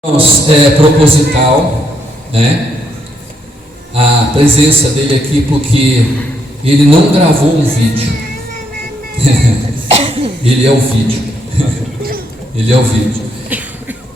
Proposital, né? A presença dele aqui, porque ele não gravou um vídeo. Ele é o vídeo. Ele é o vídeo.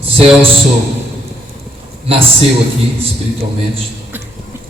Celso nasceu aqui espiritualmente,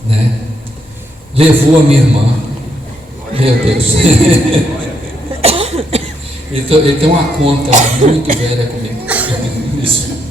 né? Levou a minha irmã. Meu Deus. Ele tem uma conta muito velha comigo. Isso.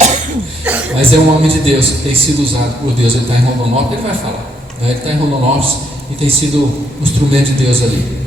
Mas é um homem de Deus que tem sido usado por Deus. Ele está em Rondonópolis, ele vai falar, né? Ele está em Rondonópolis e tem sido um instrumento de Deus ali.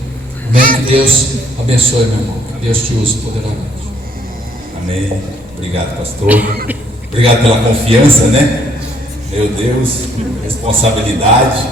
Amém? Que Deus abençoe, meu irmão. Que Deus te use poderosamente. Amém. Obrigado, pastor. Obrigado pela confiança, né? Meu Deus, responsabilidade.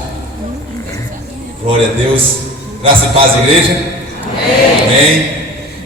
Glória a Deus. Graça e paz, igreja. Amém. Amém.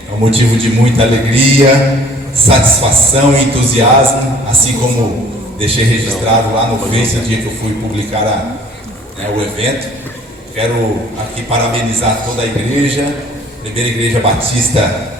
É um motivo de muita alegria, satisfação e entusiasmo, assim como deixei registrado lá no Face o dia que eu fui publicar o evento. Quero aqui parabenizar toda a igreja, Primeira Igreja Batista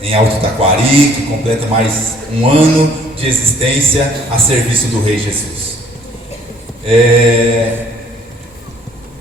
em Alto Taquari, que completa mais um ano de existência a serviço do Rei Jesus.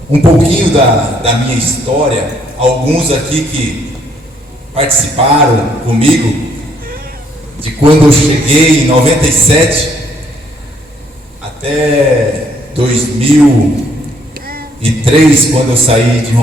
Um pouquinho da minha história, alguns aqui que participaram comigo, de quando eu cheguei em 97 até 2003, quando eu saí de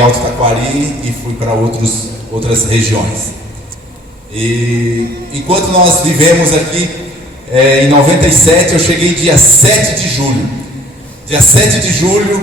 Alto Taquari e fui para outras regiões. E enquanto nós vivemos aqui, em 97 eu cheguei dia 7 de julho. Dia 7 de julho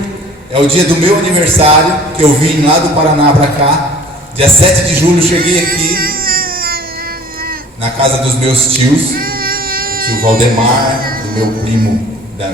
é o dia do meu aniversário, que eu vim lá do Paraná para cá. Dia 7 de julho eu cheguei aqui na casa dos meus tios, o tio Valdemar, do meu primo, da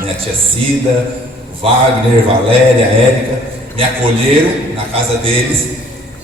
minha tia Cida, Wagner, Valéria, Érica, me acolheram na casa deles.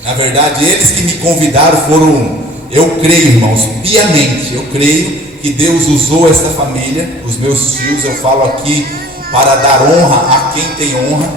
Na verdade, eles que me convidaram foram, eu creio, irmãos, piamente, eu creio que Deus usou esta família, os meus tios, eu falo aqui para dar honra a quem tem honra,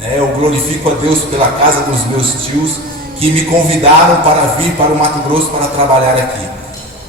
né? Eu glorifico a Deus pela casa dos meus tios, que me convidaram para vir para o Mato Grosso para trabalhar aqui.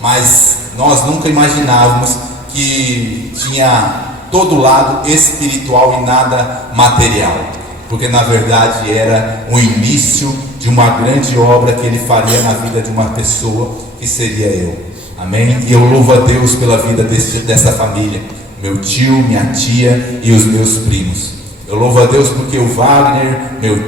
Mas nós nunca imaginávamos que tinha todo o lado espiritual e nada material, porque na verdade era o início de uma grande obra que Ele faria na vida de uma pessoa, que seria eu. Amém? E eu louvo a Deus pela vida dessa família, meu tio, minha tia e os meus primos. Eu louvo a Deus porque o Wagner, meu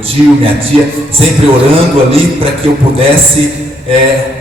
tio, minha tia, sempre orando ali para que eu pudesse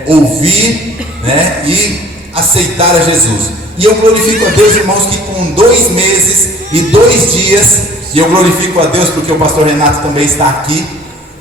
ouvir, né, e aceitar a Jesus. E eu glorifico a Deus, irmãos, que com 2 meses e 2 dias, e eu glorifico a Deus porque o pastor Renato também está aqui,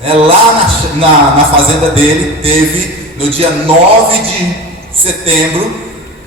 né, lá na fazenda dele, teve no dia 9 de setembro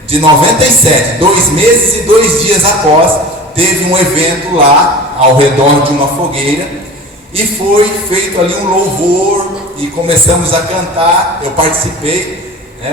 de 97, 2 meses e 2 dias após, teve um evento lá ao redor de uma fogueira e foi feito ali um louvor e começamos a cantar. Eu participei, né,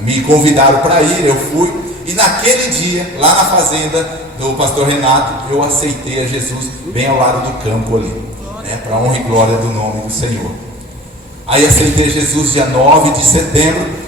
me convidaram para ir, eu fui, e naquele dia, lá na fazenda do pastor Renato, eu aceitei a Jesus bem ao lado do campo ali, né, para honra e glória do nome do Senhor. Aí aceitei Jesus dia 9 de setembro,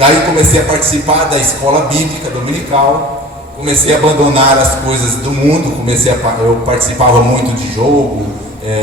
aí comecei a participar da escola bíblica dominical. Comecei a abandonar as coisas do mundo, eu participava muito de jogo,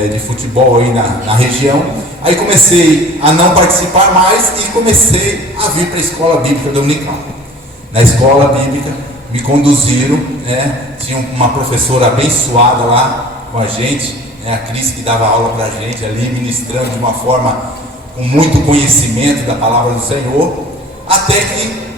de futebol aí na região. Aí comecei a não participar mais e comecei a vir para a escola bíblica dominical. Na escola bíblica me conduziram, né? Tinha uma professora abençoada lá com a gente, né? A Cris, que dava aula para a gente ali, ministrando de uma forma com muito conhecimento da palavra do Senhor, até que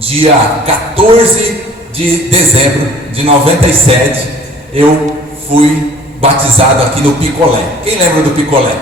dia 14 de dezembro de 97, eu fui batizado aqui no Picolé. Quem lembra do Picolé?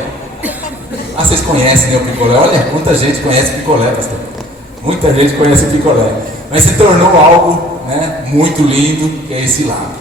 Vocês conhecem, né, o Picolé? Olha, quanta gente conhece o Picolé, pastor. Muita gente conhece o Picolé. Mas se tornou algo, né, muito lindo, que é esse lago.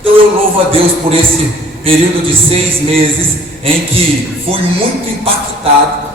Então eu louvo a Deus por esse período de 6 meses, em que fui muito impactado,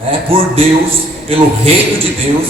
né, por Deus, pelo reino de Deus,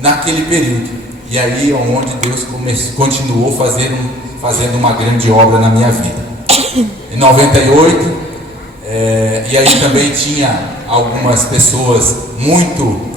naquele período. E aí é onde Deus continuou fazendo uma grande obra na minha vida. Em 98, e aí também tinha algumas pessoas muito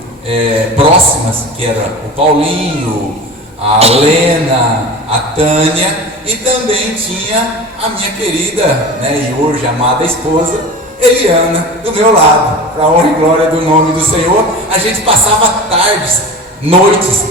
próximas, que era o Paulinho, a Lena, a Tânia, e também tinha a minha querida, né, e hoje amada esposa, Eliana, do meu lado. Para a honra e glória do nome do Senhor, a gente passava tardes, noites,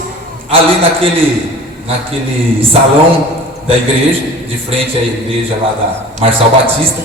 ali naquele salão da igreja, de frente à igreja lá da Marçal Batista.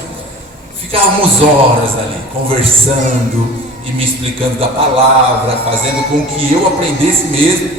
Ficávamos horas ali, conversando e me explicando da palavra, fazendo com que eu aprendesse mesmo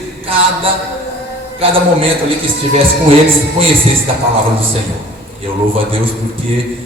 cada momento ali que estivesse com eles, conhecesse da palavra do Senhor. Eu louvo a Deus porque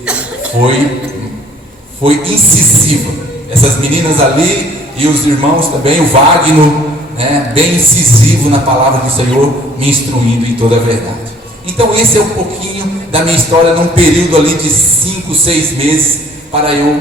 foi incisiva. Essas meninas ali e os irmãos também, o Wagner, né, bem incisivo na palavra do Senhor, me instruindo em toda a verdade. Então esse é um pouquinho da minha história num período ali de 5, 6 meses para eu,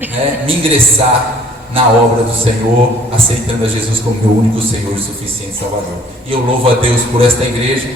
né, me ingressar na obra do Senhor, aceitando a Jesus como meu único Senhor e suficiente Salvador. E eu louvo a Deus por esta igreja,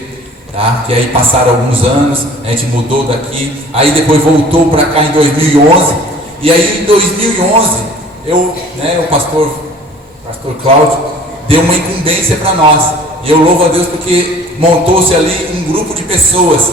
tá? Que aí passaram alguns anos, a gente mudou daqui, aí depois voltou para cá em 2011, e aí em 2011 o pastor Cláudio deu uma incumbência para nós, e eu louvo a Deus porque montou-se ali um grupo de pessoas,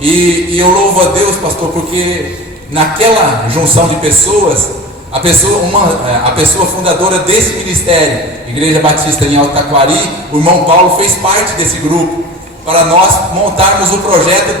e eu louvo a Deus, pastor, porque naquela junção de pessoas, a pessoa fundadora desse ministério, Igreja Batista em Alto Taquari, o irmão Paulo fez parte desse grupo, para nós montarmos o projeto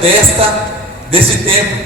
desse templo,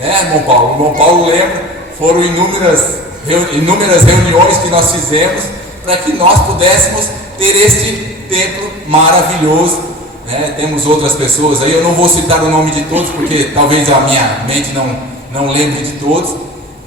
né, irmão Paulo? O irmão Paulo lembra, foram inúmeras reuniões que nós fizemos, para que nós pudéssemos ter este templo maravilhoso, né? Temos outras pessoas aí, eu não vou citar o nome de todos, porque talvez a minha mente não lembre de todos,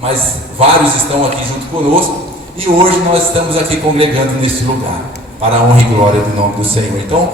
mas vários estão aqui junto conosco, e hoje nós estamos aqui congregando neste lugar, para a honra e glória do nome do Senhor. Então,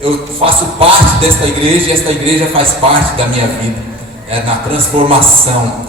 eu faço parte desta igreja, e esta igreja faz parte da minha vida, na transformação.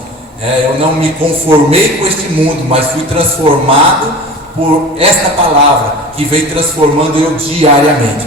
Eu não me conformei com este mundo, mas fui transformado por esta palavra, que vem transformando eu diariamente.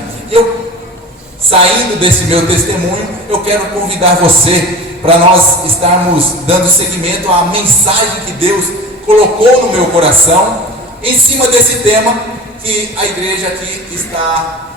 Saindo desse meu testemunho, eu quero convidar você para nós estarmos dando seguimento à mensagem que Deus colocou no meu coração, em cima desse tema que a igreja aqui está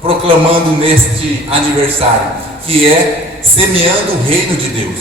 proclamando neste aniversário, que é semeando o reino de Deus.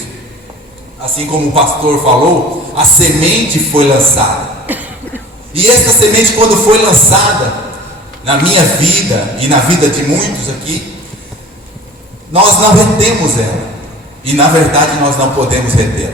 Assim como o pastor falou, a semente foi lançada, e esta semente, quando foi lançada na minha vida e na vida de muitos aqui, nós não retemos ela. E na verdade nós não podemos retê-la.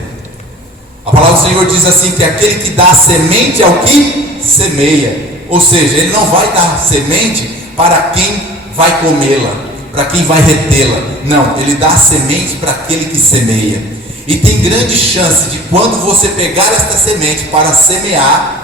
A palavra do Senhor diz assim, que aquele que dá semente ao que semeia. Ou seja, ele não vai dar semente para quem vai comê-la, para quem vai retê-la. Não, ele dá semente para aquele que semeia. E tem grande chance de, quando você pegar esta semente para semear,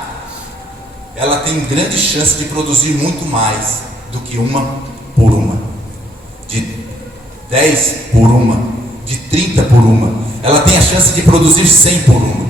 ela tem grande chance de produzir muito mais do que uma por uma, de 10 por uma, de 30 por uma. Ela tem a chance de produzir 100 por uma.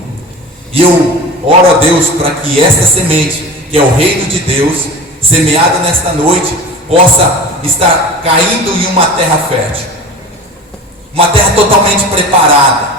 E eu oro a Deus para que esta semente, que é o reino de Deus, semeada nesta noite, possa estar caindo em uma terra fértil, uma terra totalmente preparada,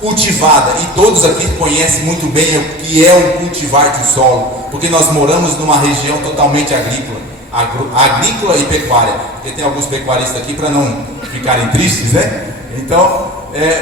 cultivada. E todos aqui conhecem muito bem o que é o cultivar de solo, porque nós moramos numa região totalmente agrícola e pecuária, porque tem alguns pecuaristas aqui para não ficarem tristes, né? Então,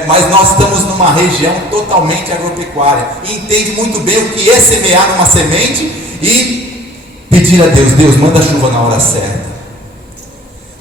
mas nós estamos numa região totalmente agropecuária, e entende muito bem o que é semear uma semente e pedir a Deus: Deus, manda chuva na hora certa.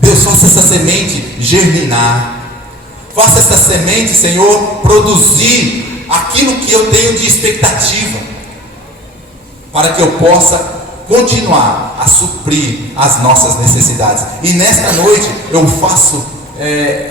Deus, faça essa semente germinar. Faça essa semente, Senhor, produzir aquilo que eu tenho de expectativa, para que eu possa continuar a suprir as nossas necessidades. E nesta noite eu faço,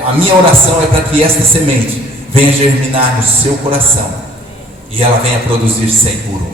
a minha oração é para que esta semente venha germinar no seu coração, e ela venha produzir 100 por 1.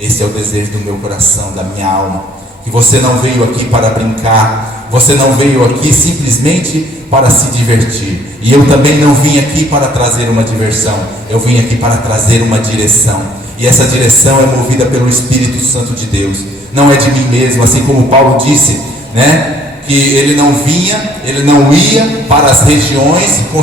Esse é o desejo do meu coração, da minha alma. Que você não veio aqui para brincar, você não veio aqui simplesmente para se divertir, e eu também não vim aqui para trazer uma diversão, eu vim aqui para trazer uma direção, e essa direção é movida pelo Espírito Santo de Deus, não é de mim mesmo. Assim como Paulo disse, né, que ele não ia para as regiões com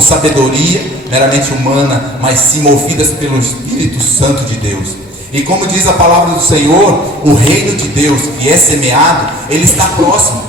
sabedoria meramente humana, mas sim movidas pelo Espírito Santo de Deus. E como diz a palavra do Senhor, o reino de Deus que é semeado, ele está próximo.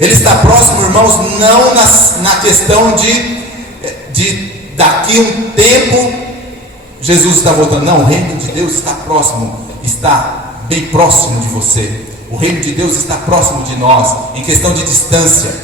Ele está próximo, irmãos, não na questão de daqui um tempo Jesus está voltando. Não, o reino de Deus está próximo, está bem próximo de você. O reino de Deus está próximo de nós, em questão de distância.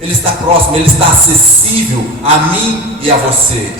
Ele está próximo, ele está acessível a mim e a você.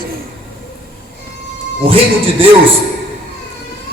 O reino de Deus,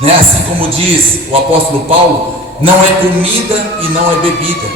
né, assim como diz o apóstolo Paulo, não é comida e não é bebida,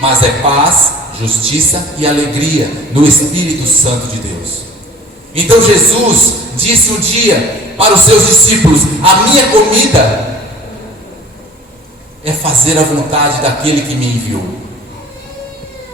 mas é paz, justiça e alegria no Espírito Santo de Deus. Então Jesus disse um dia para os seus discípulos: a minha comida é fazer a vontade daquele que me enviou.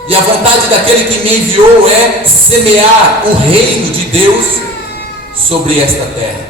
E a vontade daquele que me enviou é semear o reino de Deus sobre esta terra.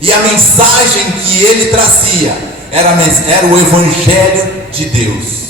E a mensagem que ele trazia era o Evangelho de Deus.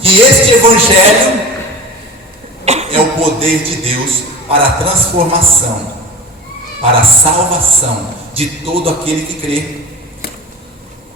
Que este Evangelho é o poder de Deus para a transformação, para a salvação de todo aquele que crê.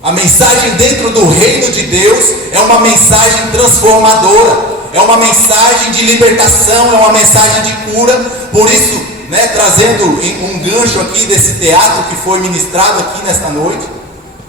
A mensagem dentro do reino de Deus é uma mensagem transformadora, é uma mensagem de libertação, é uma mensagem de cura. Por isso, né, trazendo um gancho aqui desse teatro que foi ministrado aqui nesta noite,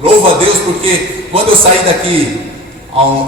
louvo a Deus, porque quando eu saí daqui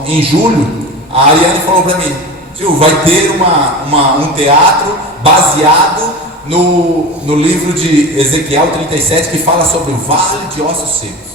em julho, a Ariane falou para mim: tio, vai ter um teatro baseado no livro de Ezequiel 37, que fala sobre o vale de ossos secos.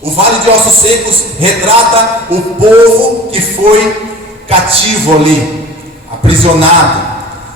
O vale de ossos secos retrata o povo que foi cativo ali, aprisionado.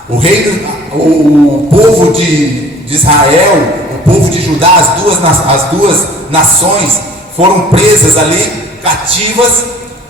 O povo de Israel, o povo de Judá, as duas nações foram presas ali, cativas,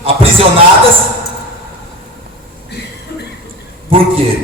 aprisionadas. Por quê?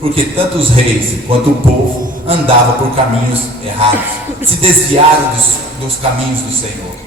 Porque tanto os reis quanto o povo andavam por caminhos errados, se desviaram dos caminhos do Senhor.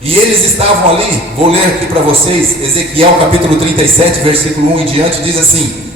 E eles estavam ali, vou ler aqui para vocês, Ezequiel capítulo 37, versículo 1 em diante, diz assim,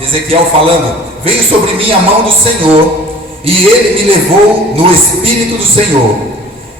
Ezequiel falando: veio sobre mim a mão do Senhor, e ele me levou no Espírito do Senhor,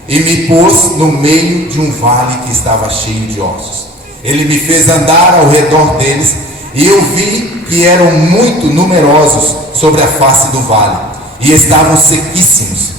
e me pôs no meio de um vale que estava cheio de ossos. Ele me fez andar ao redor deles, e eu vi que eram muito numerosos sobre a face do vale, e estavam sequíssimos.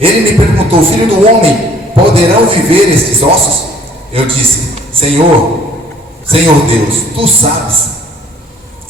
Ele me perguntou: filho do homem, poderão viver estes ossos? Eu disse: Senhor Deus, tu sabes.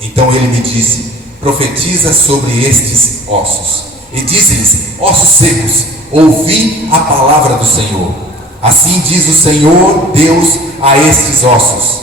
Então ele me disse: profetiza sobre estes ossos, e disse-lhes: ossos secos, ouvi a palavra do Senhor. Assim diz o Senhor Deus a estes ossos: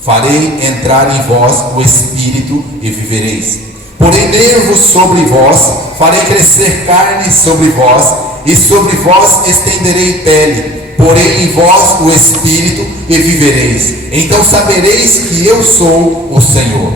farei entrar em vós o Espírito e vivereis. Porém nervos sobre vós, farei crescer carne sobre vós, e sobre vós estenderei pele. Porém em vós o Espírito e vivereis. Então sabereis que eu sou o Senhor.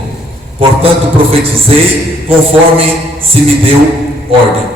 Portanto profetizei conforme se me deu ordem.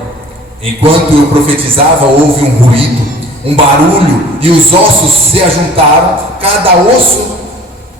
Enquanto eu profetizava, houve um ruído, um barulho, e os ossos se ajuntaram, cada osso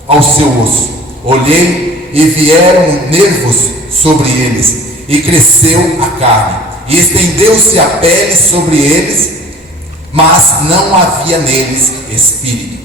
ao seu osso. Olhei e vieram nervos sobre eles, e cresceu a carne, e estendeu-se a pele sobre eles, mas não havia neles espírito.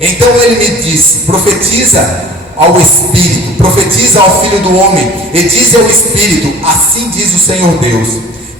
Então ele me disse: profetiza ao Espírito, profetiza ao Filho do Homem, e diz ao Espírito: assim diz o Senhor Deus: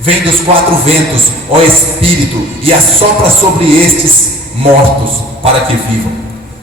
vem dos quatro ventos, ó Espírito, e assopra sobre estes mortos, para que vivam.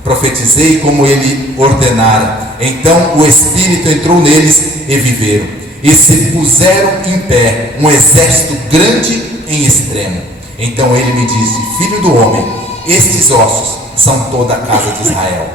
Profetizei como ele ordenara. Então o Espírito entrou neles e viveram, e se puseram em pé um exército grande em extremo. Então ele me disse: filho do homem, estes ossos são toda a casa de Israel.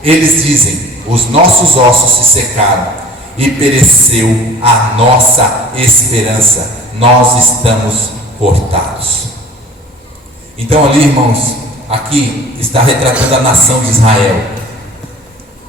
Eles dizem: os nossos ossos se secaram, e pereceu a nossa esperança, nós estamos cortados. Então ali, irmãos, aqui está retratando a nação de Israel,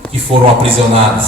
que foram aprisionados.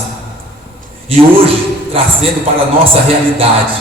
E hoje, trazendo para a nossa realidade,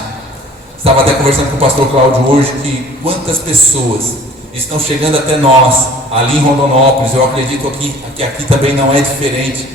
estava até conversando com o pastor Cláudio hoje, que quantas pessoas estão chegando até nós, ali em Rondonópolis, eu acredito que aqui também não é diferente,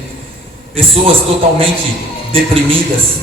pessoas totalmente deprimidas,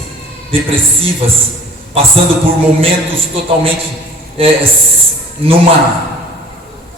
depressivas, passando por momentos totalmente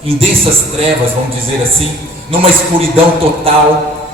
em densas trevas, vamos dizer assim, numa escuridão total,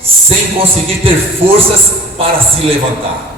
sem conseguir ter forças para se levantar.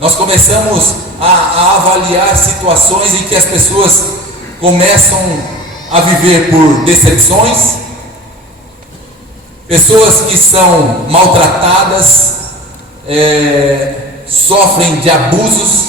Nós começamos a avaliar situações em que as pessoas começam a viver por decepções, pessoas que são maltratadas, sofrem de abusos.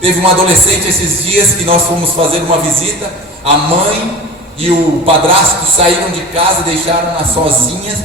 Teve uma adolescente esses dias que nós fomos fazer uma visita, a mãe e o padrasto saíram de casa, deixaram-na sozinha,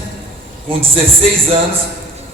com 16 anos,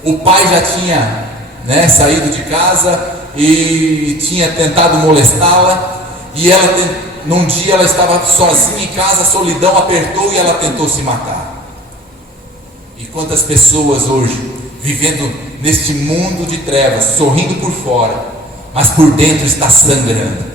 o pai já tinha saído de casa e tinha tentado molestá-la, e num dia ela estava sozinha em casa, a solidão apertou e ela tentou se matar. E quantas pessoas hoje, vivendo neste mundo de trevas, sorrindo por fora, mas por dentro está sangrando.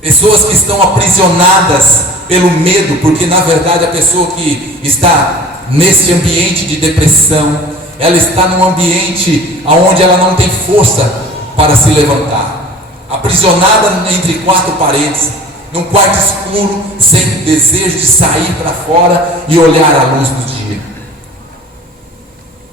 Pessoas que estão aprisionadas pelo medo, porque na verdade a pessoa que está nesse ambiente de depressão, ela está num ambiente onde ela não tem força para se levantar, aprisionada entre quatro paredes, num quarto escuro, sem desejo de sair para fora e olhar a luz do dia.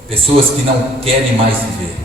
Pessoas que não querem mais viver,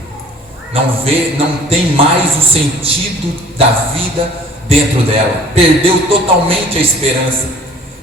não tem mais o sentido da vida dentro dela, perdeu totalmente a esperança.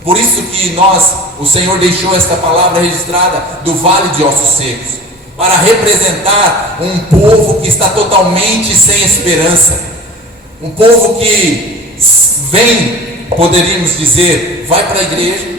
Por isso que o Senhor deixou esta palavra registrada do vale de ossos secos, para representar um povo que está totalmente sem esperança, um povo que vem, poderíamos dizer, vai para a igreja,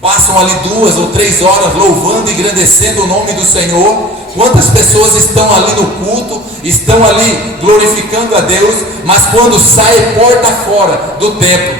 passam ali 2 ou 3 horas louvando e engrandecendo o nome do Senhor. Quantas pessoas estão ali no culto, estão ali glorificando a Deus, mas quando sai porta fora do templo,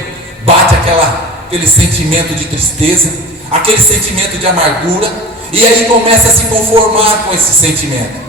bate aquele sentimento de tristeza, aquele sentimento de amargura, e aí começa a se conformar com esse sentimento.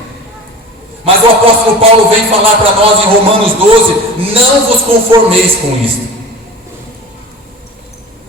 Mas o apóstolo Paulo vem falar para nós em Romanos 12: não vos conformeis com isto.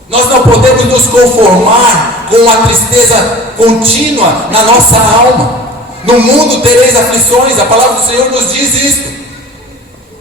Nós não podemos nos conformar com a tristeza contínua na nossa alma. No mundo tereis aflições, a palavra do Senhor nos diz isto.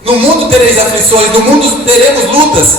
No mundo tereis aflições, no mundo teremos lutas,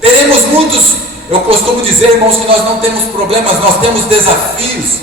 teremos muitos. Eu costumo dizer, irmãos, que nós não temos problemas, nós temos desafios.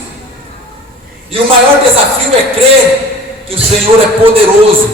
E o maior desafio é crer que o Senhor é poderoso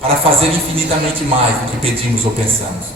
para fazer infinitamente mais do que pedimos ou pensamos.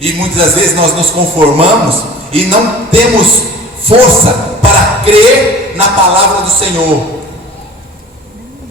E muitas das vezes nós nos conformamos e não temos força para crer na palavra do Senhor,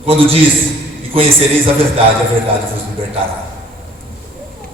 quando diz: e conhecereis a verdade vos libertará.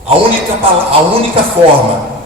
A única forma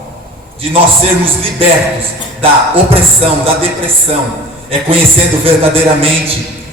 de nós sermos libertos da opressão, da depressão, é conhecendo verdadeiramente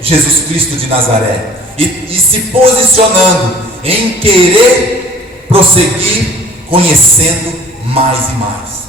Jesus Cristo de Nazaré e se posicionando em querer prosseguir, conhecendo mais e mais.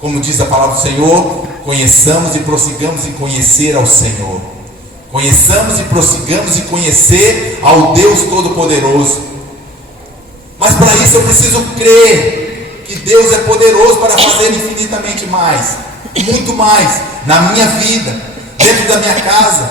Como diz a palavra do Senhor, conheçamos e prossigamos em conhecer ao Senhor. Conheçamos e prossigamos em conhecer ao Deus Todo-Poderoso. Mas para isso eu preciso crer que Deus é poderoso para fazer infinitamente mais, muito mais, na minha vida, dentro da minha casa,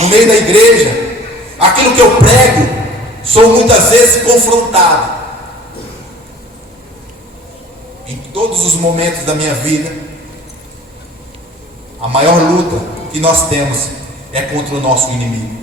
no meio da igreja. Aquilo que eu prego, sou muitas vezes confrontado. Em todos os momentos da minha vida, a maior luta que nós temos é contra o nosso inimigo.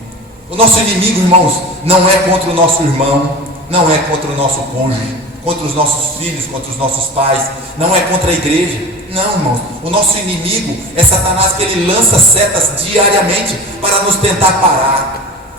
O nosso inimigo, irmãos, não é contra o nosso irmão, não é contra o nosso cônjuge, contra os nossos filhos, contra os nossos pais, não é contra a igreja. Não, irmãos, o nosso inimigo é Satanás, que ele lança setas diariamente para nos tentar parar,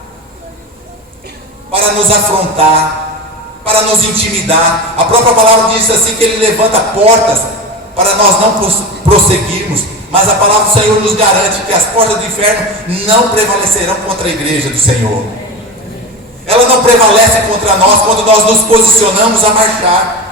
para nos afrontar, para nos intimidar. A própria palavra diz assim, que ele levanta portas para nós não prosseguirmos, mas a palavra do Senhor nos garante que as portas do inferno não prevalecerão contra a igreja do Senhor. Ela não prevalece contra nós quando nós nos posicionamos a marchar,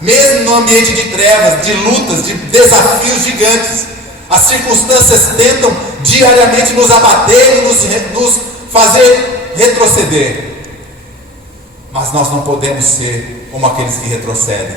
mesmo no ambiente de trevas, de lutas, de desafios gigantes. As circunstâncias tentam diariamente nos abater e nos fazer retroceder, mas nós não podemos ser como aqueles que retrocedem.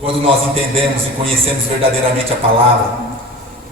quando nós entendemos e conhecemos verdadeiramente a palavra,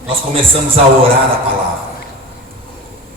nós começamos a orar a palavra.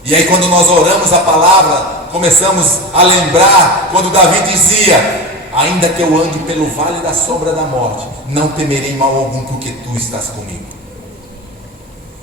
E aí, quando nós oramos a palavra, começamos a lembrar quando Davi dizia: ainda que eu ande pelo vale da sombra da morte, não temerei mal algum, porque tu estás comigo.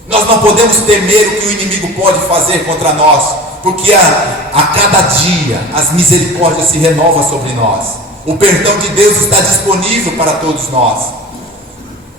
Nós não podemos temer o que o inimigo pode fazer contra nós, porque a cada dia as misericórdias se renovam sobre nós. O perdão de Deus está disponível para todos nós.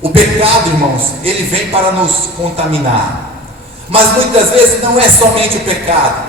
O pecado, irmãos, ele vem para nos contaminar. Mas muitas vezes não é somente o pecado,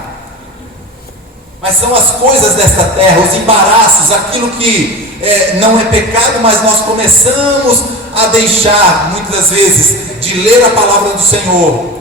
mas são as coisas desta terra, os embaraços, aquilo que não é pecado, mas nós começamos a deixar, muitas vezes, de ler a palavra do Senhor.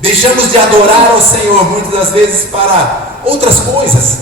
Deixamos de adorar ao Senhor, muitas das vezes, para outras coisas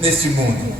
neste mundo,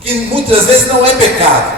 que muitas vezes não é pecado,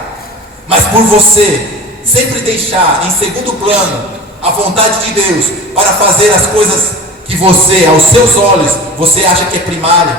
mas por você sempre deixar em segundo plano a vontade de Deus para fazer as coisas que você, aos seus olhos, você acha que é primária,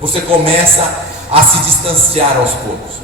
você começa a se distanciar aos poucos.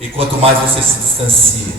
E quanto mais você se distancia,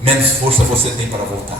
menos força você tem para voltar.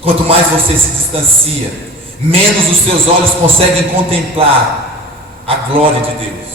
Quanto mais você se distancia, menos os seus olhos conseguem contemplar a glória de Deus.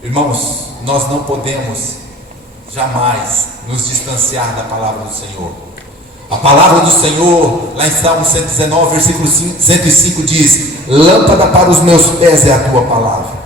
Irmãos, nós não podemos jamais nos distanciar da palavra do Senhor. A palavra do Senhor, lá em Salmo 119, versículo 105 diz: lâmpada para os meus pés é a tua palavra.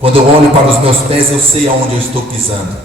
Quando eu olho para os meus pés, eu sei aonde eu estou pisando.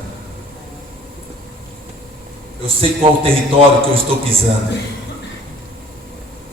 Eu sei qual o território que eu estou pisando.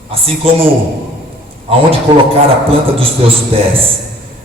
Assim como aonde colocar a planta dos teus pés,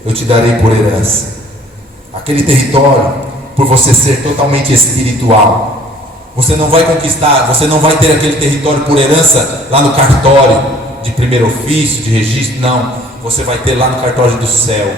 eu te darei por herança. Aquele território, por você ser totalmente espiritual, você não vai conquistar, você não vai ter aquele território por herança lá no cartório de primeiro ofício, de registro, não. Você vai ter lá no cartório do céu,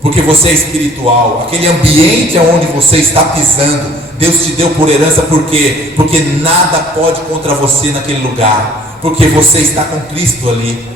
porque você é espiritual. Aquele ambiente onde você está pisando, Deus te deu por herança. Por quê? Porque nada pode contra você naquele lugar, porque você está com Cristo ali.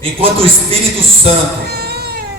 Enquanto o Espírito Santo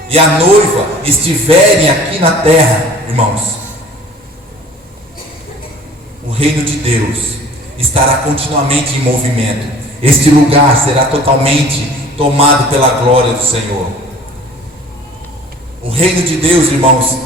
e a noiva estiverem aqui na terra, irmãos, o reino de Deus estará continuamente em movimento. Este lugar será totalmente tomado pela glória do Senhor. O reino de Deus, irmãos,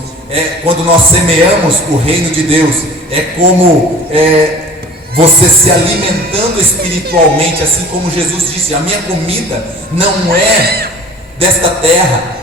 quando nós semeamos o reino de Deus, é como você se alimentando espiritualmente, assim como Jesus disse: a minha comida não é desta terra.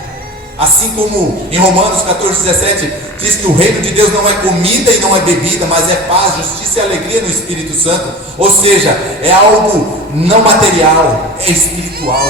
Assim como em Romanos 14:17 diz que o reino de Deus não é comida e não é bebida, mas é paz, justiça e alegria no Espírito Santo. Ou seja, é algo não material, é espiritual.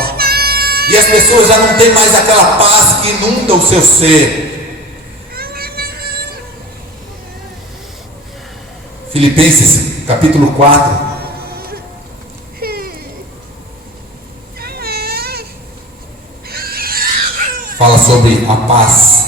E as pessoas já não têm mais aquela paz que inunda o seu ser. Filipenses capítulo 4 fala sobre a paz.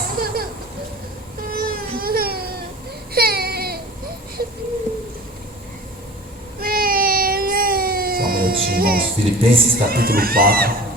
Só um minutinho, irmãos. Filipenses capítulo 4.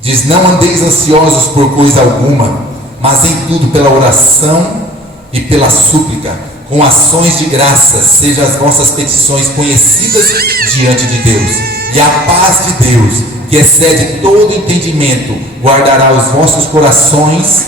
Diz: não andeis ansiosos por coisa alguma, mas em tudo pela oração e pela súplica, com ações de graças, sejam as vossas petições conhecidas diante de Deus. E a paz de Deus, que excede todo entendimento, guardará os vossos corações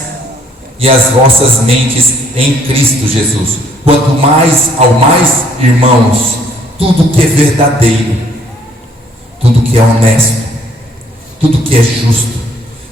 e as vossas mentes em Cristo Jesus. Quanto mais ao mais, irmãos, tudo que é verdadeiro, tudo que é honesto, tudo que é justo,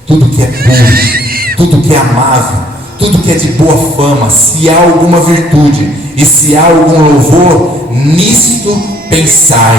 tudo que é puro, tudo que é amável, tudo que é de boa fama, se há alguma virtude e se há algum louvor, nisto pensai.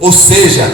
Ou seja,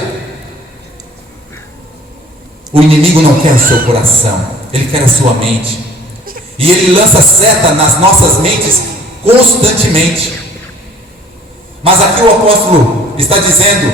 o inimigo não quer o seu coração, ele quer a sua mente, e ele lança seta nas nossas mentes constantemente. Mas aqui o apóstolo está dizendo: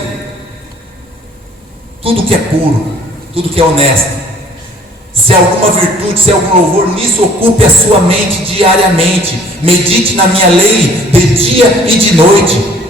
tudo que é puro, tudo que é honesto, se há alguma virtude, se há algum louvor, nisso ocupe a sua mente diariamente. Medite na minha lei de dia e de noite.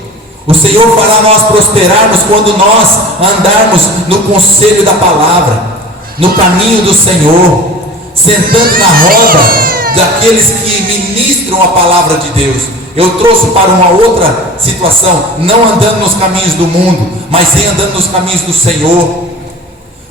O Senhor fará nós prosperarmos quando nós andarmos no conselho da palavra, no caminho do Senhor, sentando na roda daqueles que ministram a palavra de Deus. Eu trouxe para uma outra situação, não andando nos caminhos do mundo, mas sim andando nos caminhos do Senhor.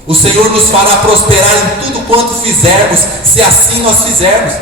O Senhor nos fará prosperar em tudo quanto fizermos, se assim nós fizermos,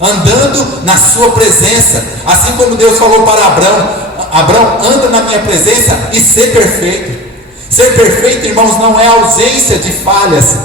andando na sua presença, assim como Deus falou para Abraão, anda na minha presença e ser perfeito. Ser perfeito, irmãos, não é ausência de falhas.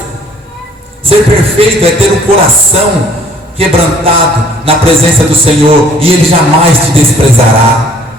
Ser perfeito é ter um coração quebrantado na presença do Senhor, e Ele jamais te desprezará.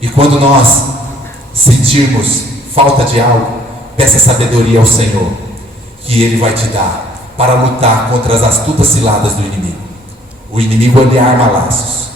E quando nós sentirmos falta de algo, peça sabedoria ao Senhor, que Ele vai te dar para lutar contra as astutas ciladas do inimigo. O inimigo, ele arma laços,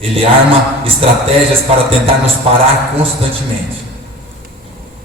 ele arma estratégias para tentar nos parar constantemente.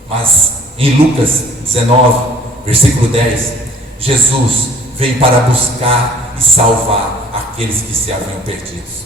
Mas em Lucas 19, versículo 10, Jesus veio para buscar e salvar aqueles que se haviam perdidos.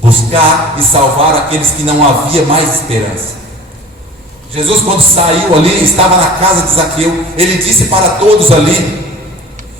Buscar e salvar aqueles que não havia mais esperança. Jesus, quando saiu ali, estava na casa de Zaqueu. Ele disse para todos ali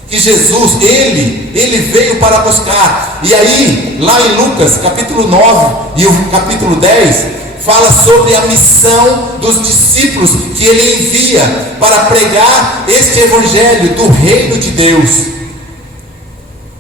que Jesus, ele veio para buscar. E aí, lá em Lucas capítulo 9 e o capítulo 10, fala sobre a missão dos discípulos que Ele envia para pregar este evangelho do reino de Deus,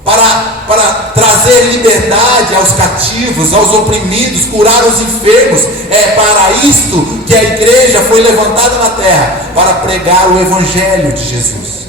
para trazer liberdade aos cativos, aos oprimidos, curar os enfermos. É para isto que a igreja foi levantada na terra, para pregar o evangelho de Jesus.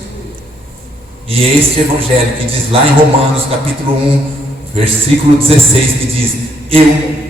E é este evangelho que diz lá em Romanos capítulo 1, versículo 16, que diz: eu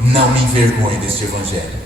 não me envergonho deste evangelho,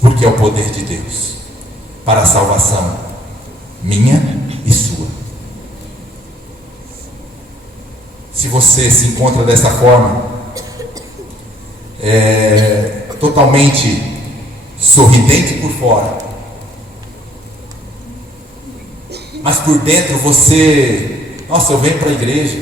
porque é o poder de Deus para a salvação minha e sua. Se você se encontra dessa forma, totalmente sorridente por fora, mas por dentro você, nossa, eu venho para a igreja,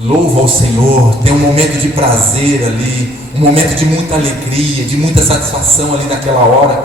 louvo ao Senhor, tem um momento de prazer ali, um momento de muita alegria, de muita satisfação ali naquela hora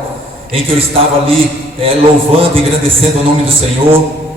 em que eu estava ali louvando e engrandecendo o nome do Senhor.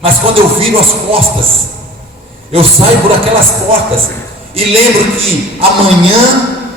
Mas quando eu viro as costas, eu saio por aquelas portas e lembro que amanhã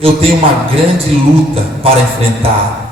eu tenho uma grande luta para enfrentar.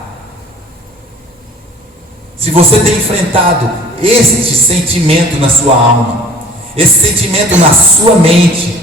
Se você tem enfrentado este sentimento na sua alma, esse sentimento na sua mente,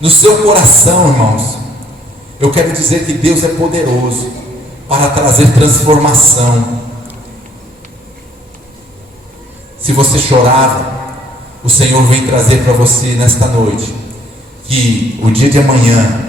no seu coração, irmãos, eu quero dizer que Deus é poderoso para trazer transformação. Se você chorava, o Senhor vem trazer para você nesta noite que o dia de amanhã,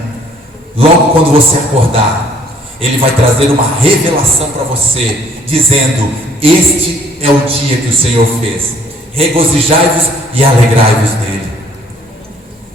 logo quando você acordar, Ele vai trazer uma revelação para você, dizendo: este é o dia que o Senhor fez, regozijai-vos e alegrai-vos nele.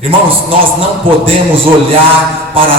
Irmãos, nós não podemos olhar para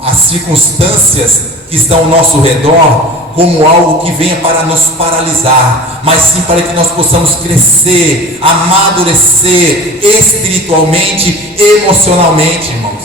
as circunstâncias que estão ao nosso redor como algo que venha para nos paralisar, mas sim para que nós possamos crescer, amadurecer espiritualmente, emocionalmente, irmãos.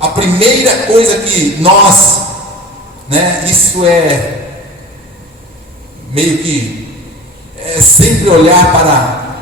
A primeira coisa que nós, isso é meio que sempre olhar para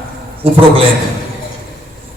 o problema,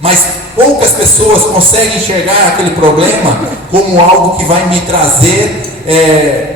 mas poucas pessoas conseguem enxergar aquele problema como algo que vai me trazer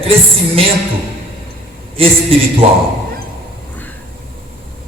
crescimento espiritual.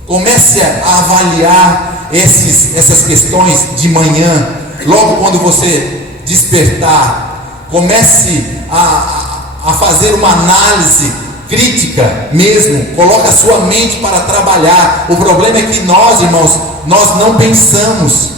Comece a avaliar essas questões de manhã, logo quando você despertar. Comece a fazer uma análise crítica mesmo, coloque a sua mente para trabalhar. O problema é que nós, irmãos, nós não pensamos.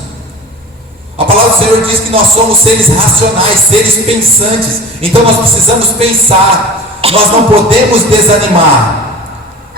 A palavra do Senhor diz que nós somos seres racionais, seres pensantes. Então nós precisamos pensar. Nós não podemos desanimar.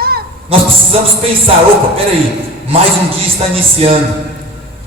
Nós precisamos pensar: opa, peraí, mais um dia está iniciando.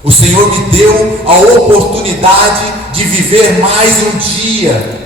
O Senhor me deu a oportunidade de viver mais um dia.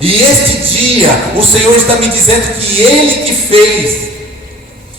E este dia, o Senhor está me dizendo que Ele que fez.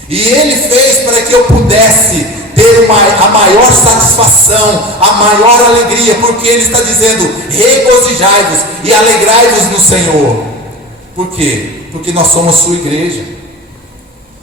E Ele fez para que eu pudesse ter a maior satisfação, a maior alegria, porque Ele está dizendo: regozijai-vos e alegrai-vos no Senhor. Por quê? Porque nós somos sua igreja.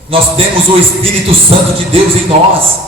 Nós temos o Espírito Santo de Deus em nós.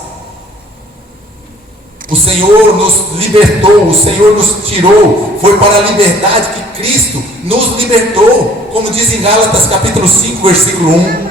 O Senhor nos libertou, o Senhor nos tirou. Foi para a liberdade que Cristo nos libertou, como diz em Gálatas capítulo 5, versículo 1.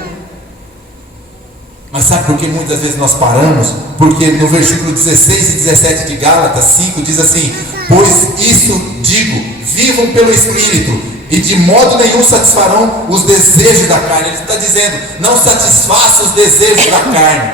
Mas sabe por que muitas vezes nós paramos? Porque no versículo 16 e 17 de Gálatas 5 diz assim: pois isso digo, vivam pelo Espírito, e de modo nenhum satisfarão os desejos da carne. Ele está dizendo: não satisfaça os desejos da carne,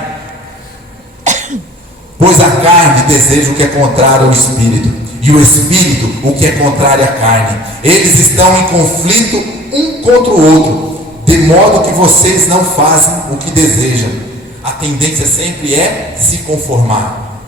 pois a carne deseja o que é contrário ao Espírito, e o Espírito o que é contrário à carne. Eles estão em conflito um contra o outro, de modo que vocês não fazem o que desejam. A tendência sempre é se conformar.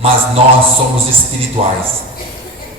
Mas nós somos espirituais.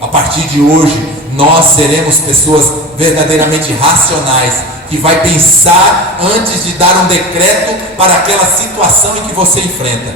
A partir de hoje, nós seremos pessoas verdadeiramente racionais, que vai pensar antes de dar um decreto para aquela situação em que você enfrenta.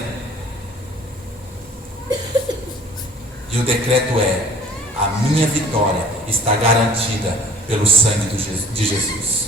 E o decreto é: a minha vitória está garantida pelo sangue de Jesus.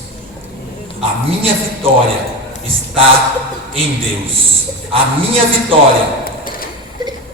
A minha vitória está em Deus. A minha vitória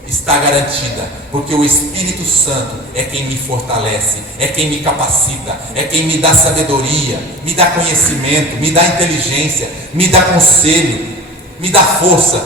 está garantida, porque o Espírito Santo é quem me fortalece, é quem me capacita, é quem me dá sabedoria, me dá conhecimento, me dá inteligência, me dá conselho, me dá força.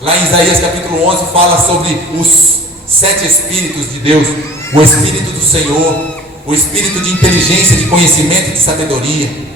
Lá em Isaías capítulo 11 fala sobre os 7 Espíritos de Deus: o Espírito do Senhor, o Espírito de inteligência, de conhecimento e de sabedoria,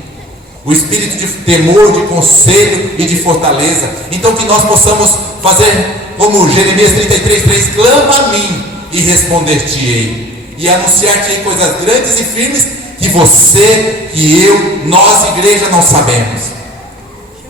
o Espírito de temor, de conselho e de fortaleza. Então que nós possamos fazer como Jeremias 33:3: clama a mim e responder-te-ei, e anunciar-te-ei coisas grandes e firmes que você, que eu, nós igreja não sabemos.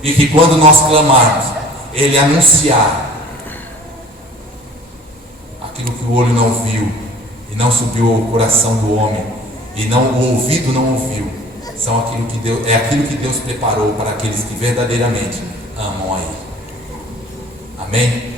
E que quando nós clamarmos, Ele anunciar aquilo que o olho não viu e não subiu ao coração do homem, e o ouvido não ouviu, é aquilo que Deus preparou para aqueles que verdadeiramente amam a Ele. Amém?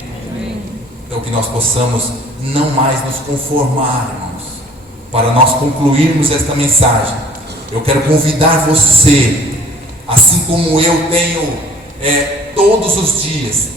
Então que nós possamos não mais nos conformar, irmãos. Para nós concluirmos esta mensagem, eu quero convidar você, assim como eu tenho todos os dias,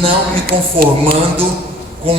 não me conformando com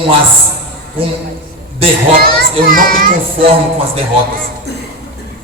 derrotas. Eu não me conformo com as derrotas.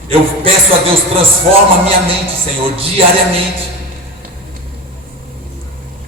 Eu peço a Deus: transforma a minha mente, Senhor, diariamente.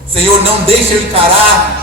Senhor, não deixe eu encarar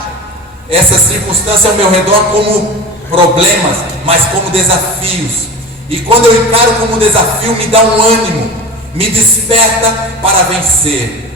essa circunstância ao meu redor como problemas, mas como desafios. E quando eu encaro como desafio, me dá um ânimo, me desperta para vencer.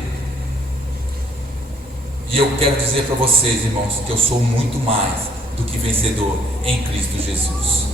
E eu quero dizer para vocês, irmãos, que eu sou muito mais do que vencedor em Cristo Jesus.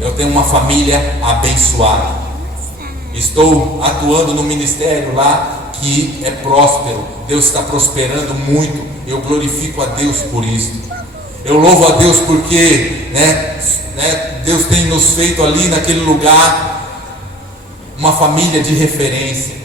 Eu tenho uma família abençoada. Estou atuando no ministério lá que é próspero. Deus está prosperando muito. Eu glorifico a Deus por isso. Eu louvo a Deus porque Deus tem nos feito ali naquele lugar uma família de referência.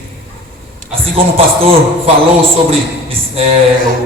Assim como o pastor falou sobre,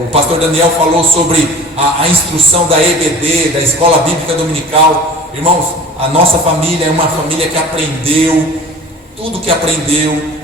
o pastor Daniel falou sobre a instrução da EBD, da Escola Bíblica Dominical. Irmãos, a nossa família é uma família que aprendeu tudo que aprendeu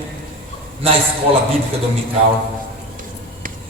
na Escola Bíblica Dominical.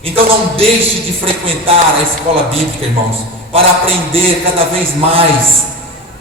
Então não deixe de frequentar a Escola Bíblica, irmãos, para aprender cada vez mais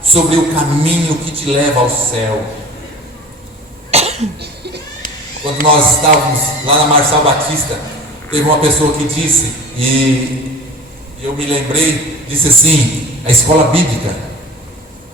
sobre o caminho que te leva ao céu. Quando nós estávamos lá na Marçal Batista, teve uma pessoa que disse, e eu me lembrei, disse assim: a Escola Bíblica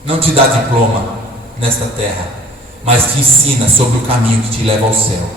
não te dá diploma nesta terra, mas te ensina sobre o caminho que te leva ao céu.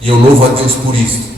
E eu louvo a Deus por isso,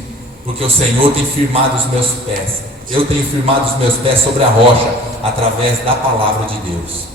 porque o Senhor tem firmado os meus pés. Eu tenho firmado os meus pés sobre a rocha, através da palavra de Deus.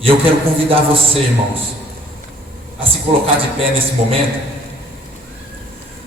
E eu quero convidar você, irmãos, a se colocar de pé nesse momento,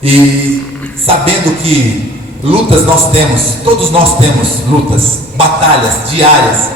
e sabendo que lutas nós temos, todos nós temos lutas, batalhas diárias.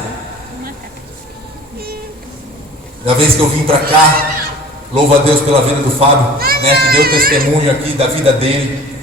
Da vez que eu vim para cá, Louvo a Deus pela vida do Fábio, né, que deu testemunho aqui da vida dele,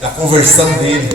da conversão dele,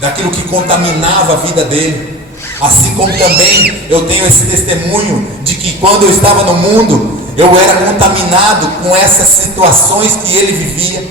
daquilo que contaminava a vida dele. Assim como também eu tenho esse testemunho de que quando eu estava no mundo, eu era contaminado com essas situações que ele vivia.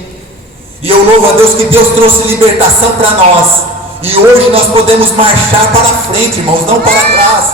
E eu louvo a Deus que Deus trouxe libertação para nós. E hoje nós podemos marchar para frente, irmãos, não para trás,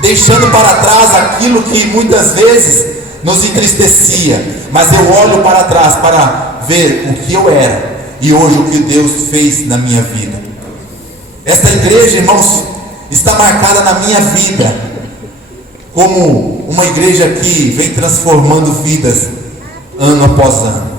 deixando para trás aquilo que muitas vezes nos entristecia. Mas eu olho para trás para ver o que eu era e hoje o que Deus fez na minha vida. Esta igreja, irmãos, está marcada na minha vida como uma igreja que vem transformando vidas ano após ano.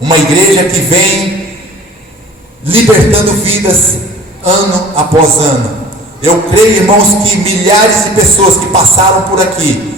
Uma igreja que vem libertando vidas ano após ano. Eu creio, irmãos, que milhares de pessoas que passaram por aqui,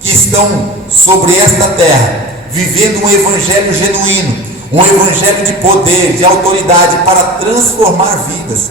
que estão sobre esta terra, vivendo um evangelho genuíno, um evangelho de poder, de autoridade, para transformar vidas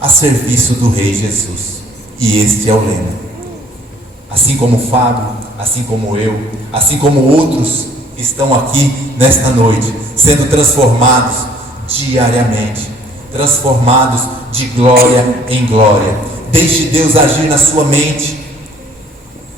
a serviço do Rei Jesus. E este é o lema. Assim como o Fábio, assim como eu, assim como outros que estão aqui nesta noite, sendo transformados diariamente, transformados de glória em glória. Deixe Deus agir na sua mente,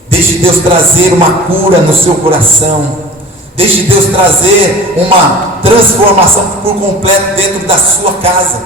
deixe Deus trazer uma cura no seu coração, deixe Deus trazer uma transformação por completo dentro da sua casa,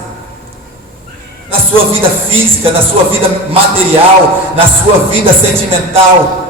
na sua vida física, na sua vida material, na sua vida sentimental.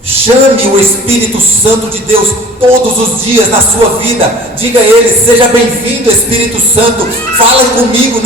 Chame o Espírito Santo de Deus todos os dias na sua vida. Diga a Ele: seja bem-vindo, Espírito Santo. Fala comigo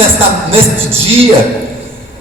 neste dia.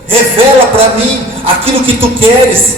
Revela para mim aquilo que Tu queres,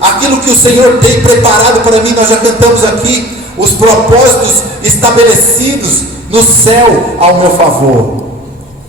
aquilo que o Senhor tem preparado para mim. Nós já cantamos aqui os propósitos estabelecidos no céu ao meu favor.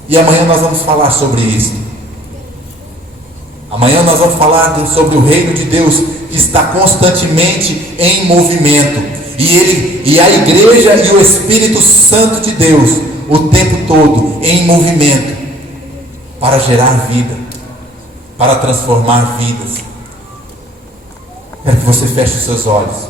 E amanhã nós vamos falar sobre isso. Amanhã nós vamos falar sobre o reino de Deus, que está constantemente em movimento. E a igreja e o Espírito Santo de Deus, o tempo todo em movimento, para gerar vida, para transformar vidas. Quero que você feche os seus olhos.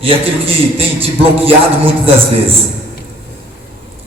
E aquilo que tem te bloqueado muitas das vezes,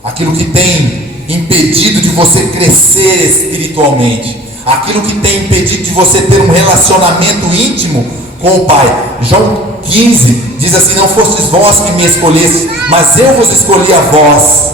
aquilo que tem impedido de você crescer espiritualmente, aquilo que tem impedido de você ter um relacionamento íntimo com o Pai. João 15 diz assim: não fostes vós que me escolhestes, mas eu vos escolhi a vós.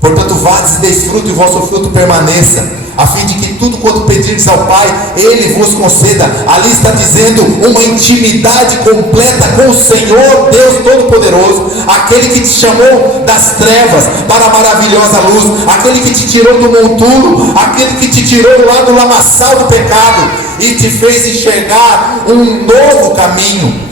Portanto, vades e deis fruto, e o vosso fruto permaneça, a fim de que tudo quanto pedirdes ao Pai, Ele vos conceda. Ali está dizendo uma intimidade completa com o Senhor Deus Todo-Poderoso, aquele que te chamou das trevas para a maravilhosa luz, aquele que te tirou do monturo, aquele que te tirou lá do lamaçal do pecado e te fez enxergar um novo caminho,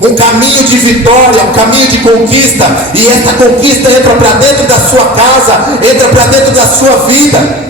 um caminho de vitória, um caminho de conquista. E essa conquista entra para dentro da sua casa, entra para dentro da sua vida,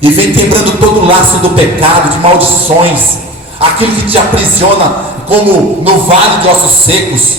e vem quebrando todo o laço do pecado, de maldições, aquilo que te aprisiona, como no vale de ossos secos.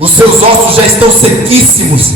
Os seus ossos já estão sequíssimos,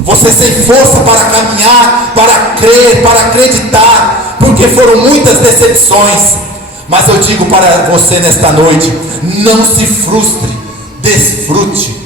você sem força para caminhar, para crer, para acreditar, porque foram muitas decepções. Mas eu digo para você nesta noite: não se frustre, desfrute.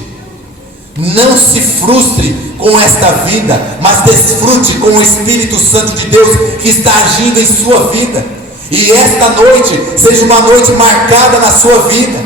Não se frustre com esta vida, mas desfrute com o Espírito Santo de Deus que está agindo em sua vida. E esta noite seja uma noite marcada na sua vida,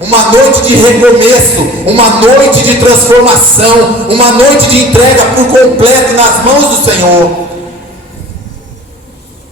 uma noite de recomeço, uma noite de transformação, uma noite de entrega por completo nas mãos do Senhor.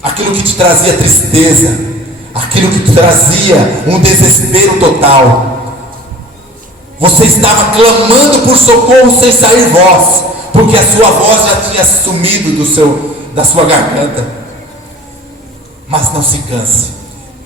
Aquilo que te trazia tristeza, aquilo que te trazia um desespero total, você estava clamando por socorro sem sair voz, porque a sua voz já tinha sumido da sua garganta. Mas não se canse,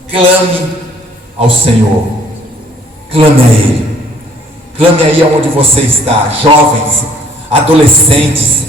clame ao Senhor, clame a Ele, clame aí aonde você está. Jovens, adolescentes,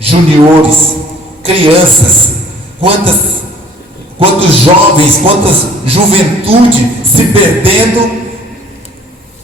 juniores, crianças, quantos jovens, quantas juventude se perdendo,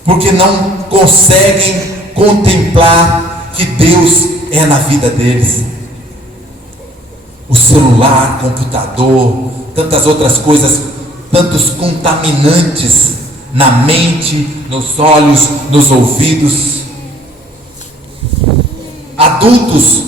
porque não conseguem contemplar que Deus é na vida deles. O celular, computador, tantas outras coisas tantos contaminantes na mente, nos olhos, nos ouvidos. Adultos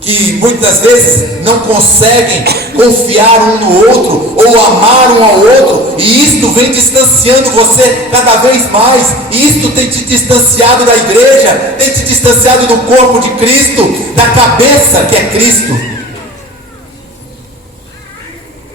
que muitas vezes não conseguem confiar um no outro ou amar um ao outro, e isto vem distanciando você cada vez mais, e isto tem te distanciado da igreja, tem te distanciado do corpo de Cristo, da cabeça que é Cristo.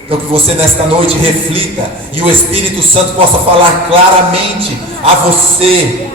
Então que você nesta noite reflita e o Espírito Santo possa falar claramente a você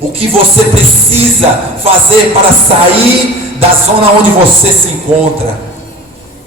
o que você precisa fazer para sair da zona onde você se encontra,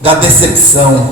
da decepção.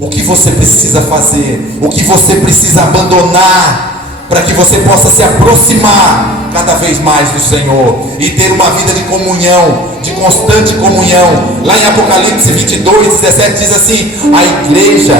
O que você precisa fazer, o que você precisa abandonar, para que você possa se aproximar cada vez mais do Senhor e ter uma vida de comunhão, de constante comunhão. Lá em Apocalipse 22:17 diz assim: a igreja,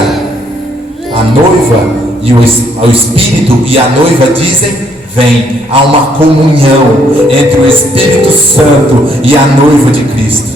a noiva e o Espírito e a noiva dizem: vem. Há uma comunhão entre o Espírito Santo e a noiva de Cristo.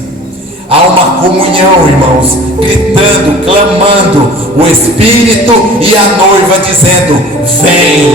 Há uma comunhão, irmãos, gritando, clamando, o Espírito e a noiva dizendo: vem.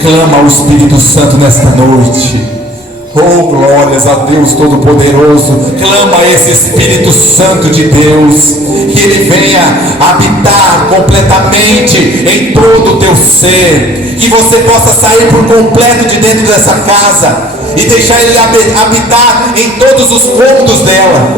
Clama ao Espírito Santo nesta noite. Oh, glórias a Deus Todo-Poderoso. Clama a esse Espírito Santo de Deus, que Ele venha habitar completamente em todo o teu ser, que você possa sair por completo de dentro dessa casa e deixar Ele habitar em todos os cômodos dela.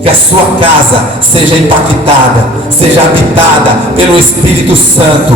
Que a sua casa seja impactada, seja habitada pelo Espírito Santo.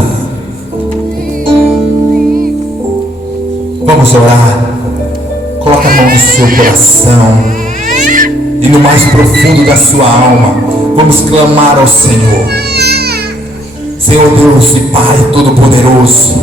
Vamos orar. Coloca a mão no seu coração e no mais profundo da sua alma vamos clamar ao Senhor. Senhor Deus e Pai Todo-Poderoso,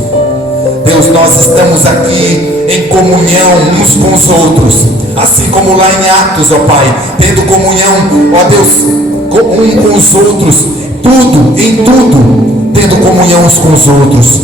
Deus, nós estamos aqui em comunhão uns com os outros, assim como lá em Atos, ó Pai, tendo comunhão, ó Deus, um com os outros, tudo, em tudo, tendo comunhão uns com os outros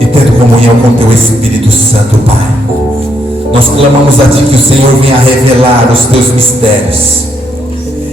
e tendo comunhão com Teu Espírito Santo, Pai. Nós clamamos a Ti que o Senhor venha revelar os Teus mistérios,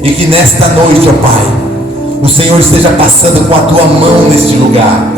e que nesta noite, ó Pai, o Senhor esteja passando com a Tua mão neste lugar,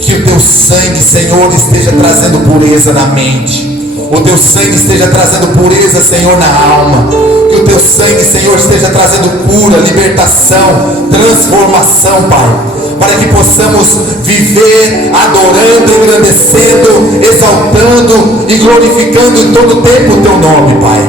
que o Teu sangue, Senhor, esteja trazendo pureza na mente, o Teu sangue esteja trazendo pureza, Senhor, na alma, que o Teu sangue, Senhor, esteja trazendo cura, libertação, transformação, Pai, para que possamos viver adorando, engrandecendo, exaltando e glorificando em todo tempo o Teu nome, Pai.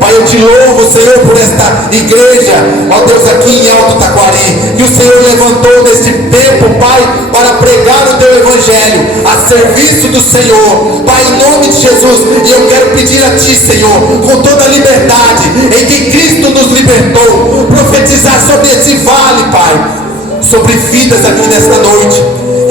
Pai, eu te louvo, Senhor, por esta igreja, ó Deus, aqui em Alto Taquari, que o Senhor levantou neste tempo, Pai, para pregar o Teu Evangelho, a serviço do Senhor, Pai, em nome de Jesus. E eu quero pedir a Ti, Senhor, com toda a liberdade em que Cristo nos libertou, profetizar sobre esse vale, Pai, sobre vidas aqui nesta noite,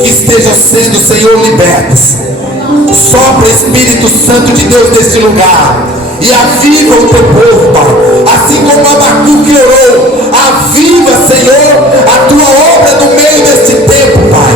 que estejam sendo, Senhor, libertas. Sopra, Espírito Santo de Deus, neste lugar, e aviva o Teu povo, Pai, assim como Abacuque orou. Aviva, Senhor, a Tua obra no meio deste tempo, Pai.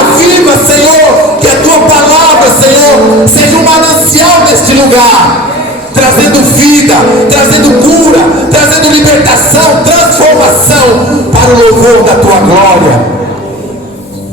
Aviva, Senhor, que a Tua palavra, Senhor, seja um manancial neste lugar, trazendo vida, trazendo cura, trazendo libertação, transformação para o louvor da Tua glória.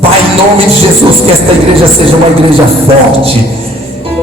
Pai, em nome de Jesus, que esta igreja seja uma igreja forte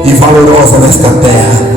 e valorosa nesta terra.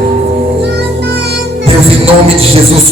Deus, em nome de Jesus,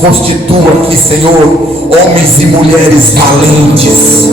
constitua aqui, Senhor, homens e mulheres valentes,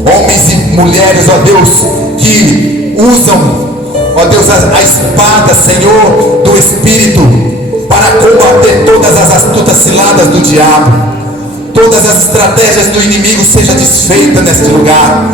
homens e mulheres, ó Deus, que usam, ó Deus, a espada, Senhor, do Espírito, para combater todas as astutas ciladas do diabo. Todas as estratégias do inimigo seja desfeita neste lugar.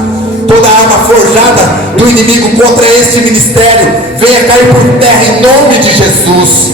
Toda arma forjada do inimigo contra este ministério venha cair por terra em nome de Jesus.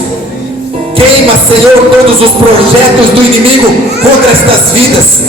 Queima, Senhor, todos os projetos do inimigo contra estas vidas.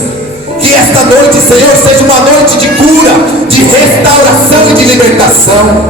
Que esta noite, Senhor, seja uma noite de cura, de restauração e de libertação.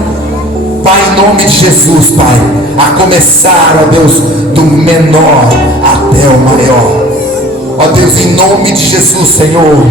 Pai, em nome de Jesus, Pai, a começar, ó Deus, do menor até o maior. Ó Deus, em nome de Jesus, Senhor,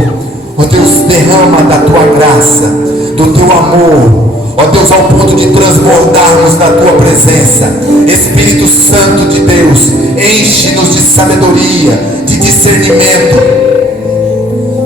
ó Deus, derrama da Tua graça, do Teu amor, ó Deus, ao ponto de transbordarmos da Tua presença. presença. Espírito Santo de Deus, enche-nos de sabedoria, de discernimento.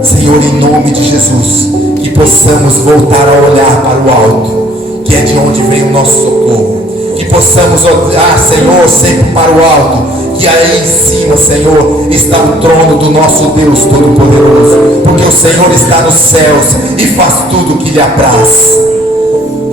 Senhor, em nome de Jesus, que possamos voltar a olhar para o alto, que é de onde vem o nosso socorro. Que possamos olhar, Senhor, sempre para o alto, que aí em cima, Senhor, está o trono do nosso Deus Todo-Poderoso, porque o Senhor está nos céus e faz tudo o que lhe apraz.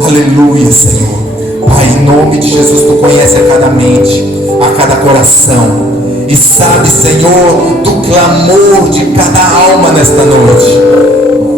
Aleluia, Senhor. Pai, em nome de Jesus, Tu conhece a cada mente, a cada coração, e sabe, Senhor, do clamor de cada alma nesta noite.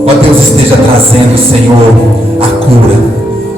Ó Deus, esteja trazendo, Senhor, a cura.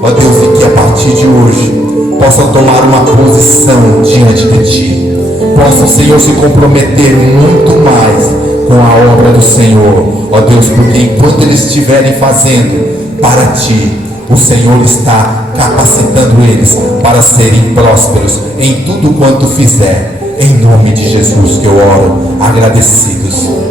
Ó Deus, e que a partir de hoje possam tomar uma posição diante de Ti, possam, Senhor, se comprometer muito mais com a obra do Senhor. Ó Deus, porque enquanto eles estiverem fazendo para Ti, o Senhor está capacitando eles para serem prósperos em tudo quanto fizer. Em nome de Jesus que eu oro, agradecidos.